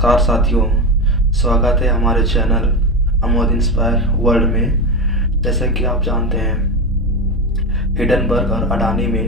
नमस्कार साथियों, स्वागत है हमारे चैनल अमोद इंस्पायर वर्ल्ड में। जैसे कि आप जानते हैं, हिडनबर्ग और अडानी में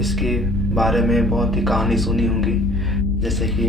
इसके बारे में बहुत ही कहानी सुनी होंगी। जैसे कि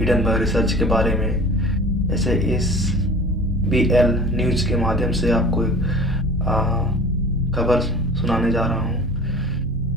हिडनबर्ग रिसर्च के बारे में, जैसे इस BL न्यूज़ के माध्यम से आपको एक खबर सुनाने जा रहा हूँ।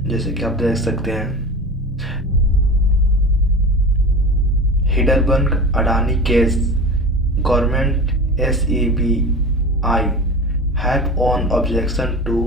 जैसे कि आप देख सकते हैं, Hindenburg Adani case, government SEBI have on objection to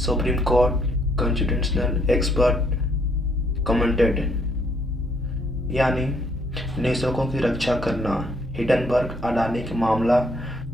Supreme Court constitutional expert commented। यानी निवेशकों की रक्षा करना। हिडनबर्ग अडानी का मामला,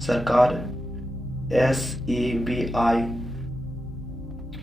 सरकार SEBI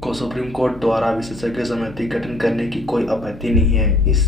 को सुप्रीम कोर्ट द्वारा विशेषज्ञ समिति गठन करने की कोई आपत्ति नहीं है। इस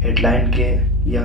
हेडलाइन के यह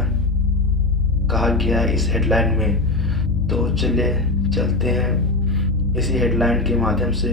कहा गया है इस हेडलाइन में। तो चलिए चलते हैं, इसी हेडलाइन के माध्यम से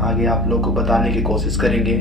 आगे आप लोग को बताने की कोशिश करेंगे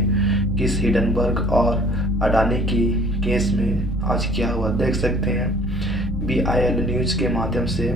कि इस हिडनबर्ग और अडानी की केस में आज क्या हुआ। देख सकते हैं BIL न्यूज़ के माध्यम से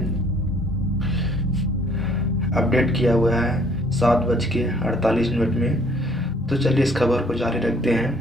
अपडेट किया हुआ है 7:48 में। तो चलिए इस खबर को जारी रखते हैं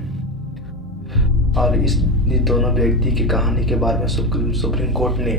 और इस दोनों व्यक्ति की कहानी के बारे में सुप्रीम कोर्ट ने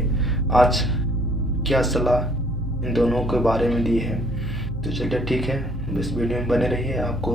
आज क्या सलाह इन दोनों के बारे में दी है। तो चलिए ठीक है, इस वीडियो में बने रहिए। आपको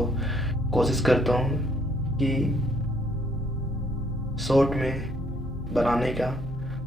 कोशिश करता हूँ कि शॉर्ट में बनाने का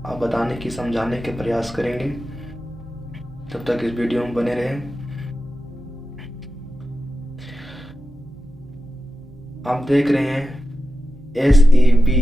आप बताने की समझाने के प्रयास करेंगे। तब तक इस वीडियो में बने रहें। आप देख रहे हैं SEBI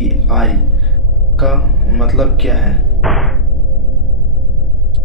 का मतलब क्या है।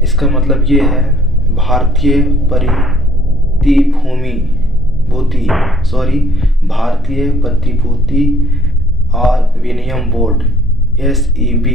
इसका मतलब ये है भारतीय प्रतिभूति और विनिमय बोर्ड SEB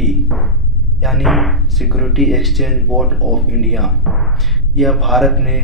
यानी security exchange board of India. यह भारत में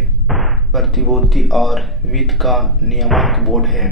प्रतिभूति और वित्त का नियामक बोर्ड है।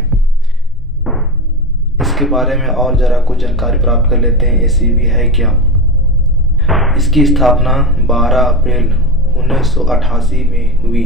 इसके बारे में और ज़रा कुछ जानकारी प्राप्त कर लेते हैं। SEB है क्या। इसकी स्थापना 12 अप्रैल 1988 में हुई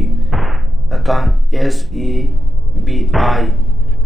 तथा SEBI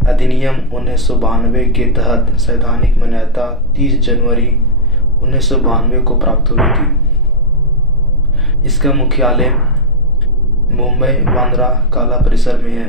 अधिनियम 1992 के तहत संवैधानिक मान्यता 30 जनवरी 1992 को प्राप्त हुई थी। इसका मुख्यालय मुंबई बांद्रा काला परिसर में है।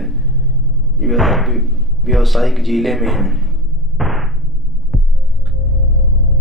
व्यावसायिक जिले में है।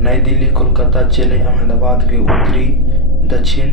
नई दिल्ली, कोलकाता, चेन्नई, अहमदाबाद के उत्तरी, दक्षिण,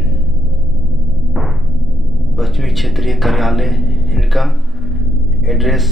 पश्चिमी क्षेत्रीय कार्यालय इनका एड्रेस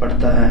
पड़ता है।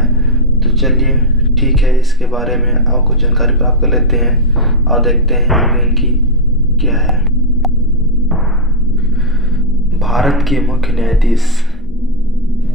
तो चलिए ठीक है, इसके बारे में और कुछ जानकारी प्राप्त कर लेते हैं और देखते हैं आगे इनकी क्या है। भारत के मुख्य न्यायाधीश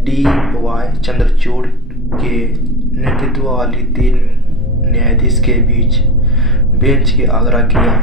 DY चंद्रचूड़ के नेतृत्व वाली 3 न्यायाधीश के बीच बेंच के आग्रह किया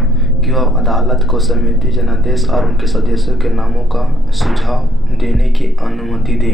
कि वह अदालत को समिति जनादेश और उनके सदस्यों के नामों का सुझाव देने की अनुमति दे।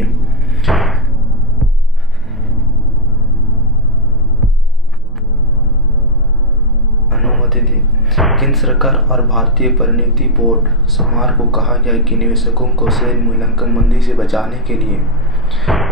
केंद्र सरकार और भारतीय परिणति बोर्ड सोमवार को कहा गया कि निवेशकों को शेयर मूल्यांकन मंदी से बचाने के लिए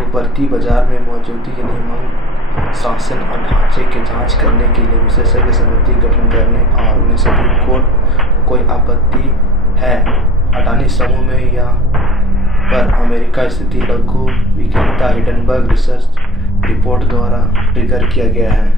उभरती बाजार में मौजूदगी नियमन शासन और ढांचे की जांच करने के लिए विशेषज्ञ समिति गठन करने और उन्हें सुप्रीम कोर्ट को कोई आपत्ति है। अडानी समूह में या पर अमेरिका स्थिति लघु विक्रेता हिडनबर्ग रिसर्च रिपोर्ट द्वारा ट्रिगर किया गया है।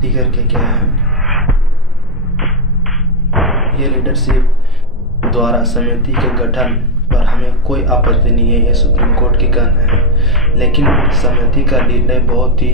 ट्रिगर क्या है। ये लीडरशिप द्वारा समिति के गठन पर हमें कोई आपत्ति नहीं है, यह सुप्रीम कोर्ट की कहना है। लेकिन समिति का निर्णय बहुत ही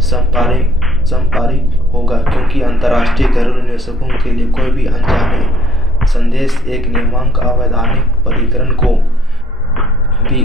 संपारिक होगा, क्योंकि अंतर्राष्ट्रीय घरेलू निवेशकों के लिए कोई भी अनजाने संदेश एक नियामक अवैधानिक प्राधिकरण को भी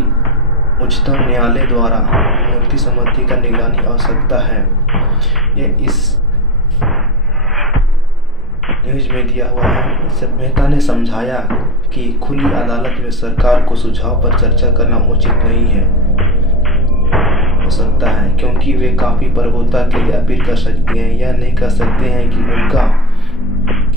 उच्चतम न्यायालय द्वारा नियुक्त समिति का निगरानी आवश्यकता है। यह इस न्यूज में दिया हुआ है। सभ्यता ने समझाया कि खुली अदालत में सरकार को सुझाव पर चर्चा करना उचित नहीं है हो सकता है, क्योंकि वे काफी प्रभुता के लिए अपील कर सकते हैं या नहीं कर सकते हैं कि उनका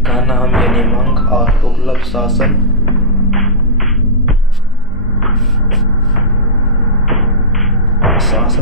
कहना हम ये नियमांक और उपलब्ध शासन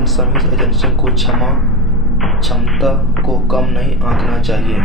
समिति एजेंसियों को क्षमता को कम नहीं आंकना चाहिए।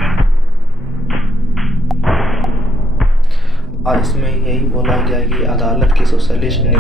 और इसमें यही बोला गया कि अदालत के सोशलिस्ट ने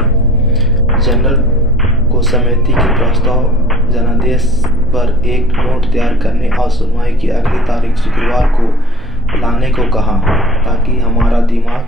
जनरल को समिति के प्रस्ताव जनादेश पर एक नोट तैयार करने और सुनवाई की अगली तारीख शुक्रवार को लाने को कहा, ताकि हमारा दिमाग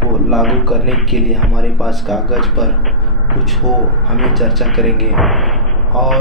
को लागू करने के लिए हमारे पास कागज पर कुछ हो। हमें चर्चा करेंगे और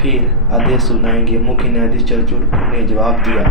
फिर आदेश सुनाएंगे। मुख्य न्यायाधीश चंद्रचूड़ ने जवाब दिया।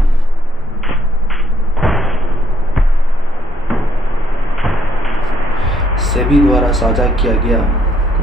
सेबी द्वारा साझा किया गया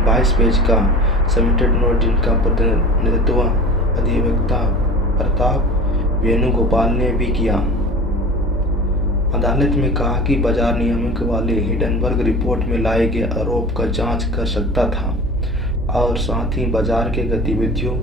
22 पेज का सबमिटेड नोट, जिनका प्रतिनिधित्व अधिवक्ता प्रताप वेणुगोपाल ने भी किया, अदालत में कहा कि बाजार नियामक वाले हिंडनबर्ग रिपोर्ट में लाए गए आरोप का जांच कर सकता था और साथ ही बाजार के गतिविधियों,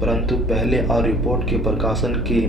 परंतु पहले और रिपोर्ट के प्रकाशन के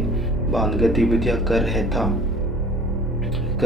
बाद गतिविधियां कर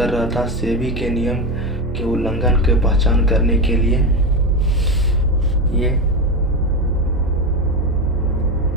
रहा था। सेबी के नियम के उल्लंघन की पहचान करने के लिए ये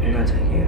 होना चाहिए।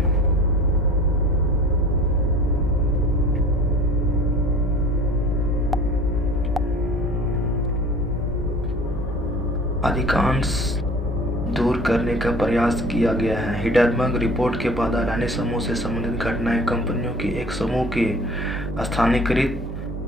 अधिकांश दूर करने का प्रयास किया गया है। हिंडनबर्ग रिपोर्ट के बाद अडानी समूह से संबंधित घटनाएं कंपनियों के एक समूह के स्थानीयकृत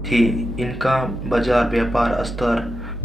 थी। इनका बाजार व्यापार स्तर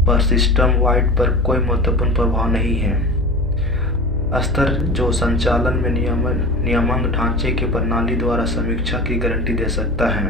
पर सिस्टम वाइड पर कोई महत्वपूर्ण प्रभाव नहीं है। स्तर जो संचालन में नियामक ढांचे के प्रणाली द्वारा समीक्षा की गारंटी दे सकता है,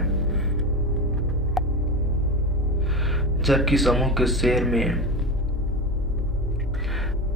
जबकि समूह के शेयर में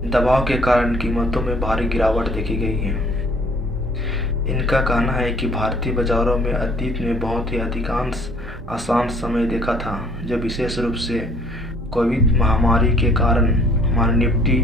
दबाव के कारण कीमतों में भारी गिरावट देखी गई है। इनका कहना है कि भारतीय बाजारों में अतीत में बहुत ही अधिकांश आसान समय देखा था, जब विशेष रूप से कोविड महामारी के कारण हमारी निफ्टी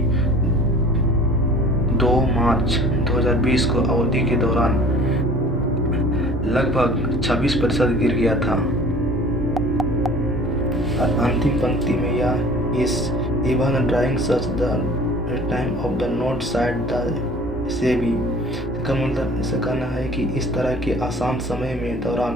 2 मार्च 2020 को अवधि के दौरान लगभग 26% गिर गया था। अंतिम पंक्ति में यह इस even drawing such the time of the note side the SEBI का मतलब ऐसा कहना है कि इस तरह के आसान समय में दौरान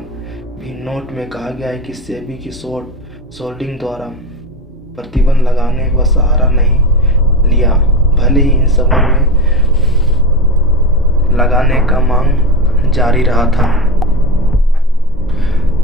भी नोट में कहा गया है कि सेबी की शोल्डिंग द्वारा प्रतिबंध लगाने का सहारा नहीं लिया, भले ही इन समय में लगाने का मांग जारी रहा था।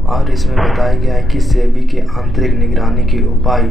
और इसमें बताया गया है कि सेबी के आंतरिक निगरानी के उपाय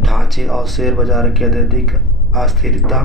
ढांचे और शेयर बाजार की अत्यधिक अस्थिरता,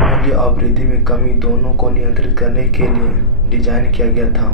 मूल्य और वृद्धि में कमी दोनों को नियंत्रित करने के लिए डिजाइन किया गया था,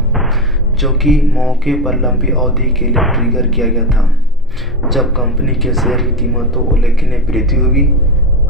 जो कि मौके पर लंबी अवधि के लिए ट्रिगर किया गया था जब कंपनी के शेयर की कीमतों उल्लेखनीय वृद्धि हुई।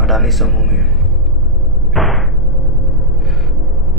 अडानी समूह में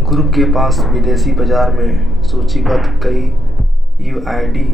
ग्रुप के पास विदेशी बाजार में सूचीबद्ध कई यूआईडी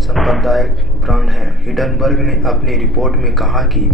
सांप्रदायिक ब्रांड हैं। हिंडनबर्ग ने अपनी रिपोर्ट में कहा कि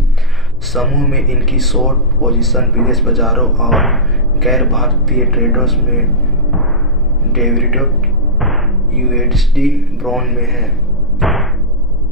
समूह में इनकी शॉर्ट पोजीशन विदेश बाजारों और गैर भारतीय ट्रेडर्स में डेरिवेटिव यूएसडी बॉन्ड में है।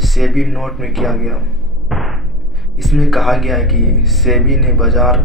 सेबी नोट में किया गया। इसमें कहा गया है कि सेबी ने बाजार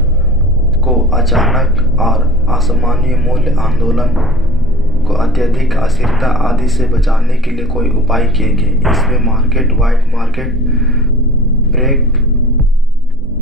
को अचानक और असामान्य मूल्य आंदोलन को अत्यधिक अस्थिरता आदि से बचाने के लिए कोई उपाय किए गए। इसमें मार्केट वाइड मार्केट ब्रेक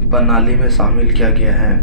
प्रणाली में शामिल किया गया है।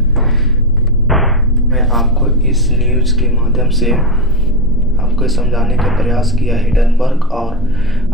मैं आपको इस न्यूज़ के माध्यम से आपको समझाने का प्रयास किया हिंडनबर्ग और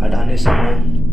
अडानी समूह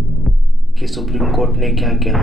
की सुप्रीम कोर्ट ने क्या किया।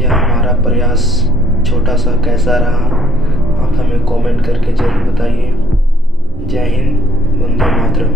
यह हमारा प्रयास छोटा सा कैसा रहा, आप हमें कमेंट करके जरूर बताइए। जय हिंद, वंदे मातरम।